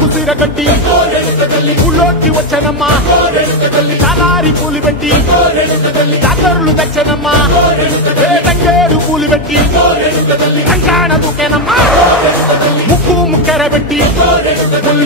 కుసిరగట్టి ఊళ్ళోకి వచ్చనమ్మా చాలారి పూలు పెట్టి జాతరులు తెచ్చనమ్మా తంగేడు పూలు పెట్టి కంకాణ దూకేనమ్మా ముక్కు ముక్కెర పెట్టి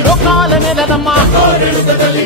లోకాల నెలనమ్మా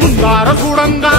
ముందార చూడంగా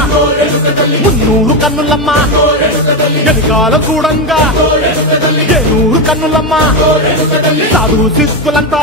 మున్నూరు కన్నులమ్మా వెనకాల చూడంగా ఏనూరు కన్నులమ్మా సాధు సిద్ధులంతా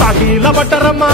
సాగిల బట్టరమ్మా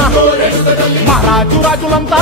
మహారాజు రాజులంతా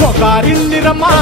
మొగారిల్లిరమ్మా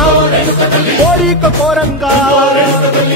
కోరిక కోరంగా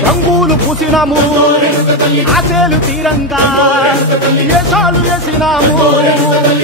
రంగులు పూసినాము ఆశలు తీరంగా ఏసాలు వేసినాము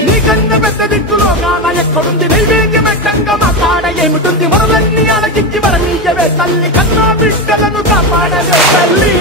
నీకన్నా పెద్ద దిక్కులో కాన ఎక్కడుంది నైవేద్యం ఎట్టంగా మా కాడ ఏమిటుంది మనలన్నీ అలకించి మరణీయవే తల్లి కన్నా బిడ్డలను కాపాడవే తల్లి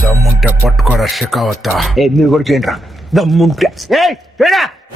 దమ్ముంటే పట్టుకోరా షెకావత మీరు కూడా చేయండి రా దమ్ముంటే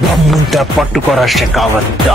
దమ్ముంటే పట్టుకోరా షెకావత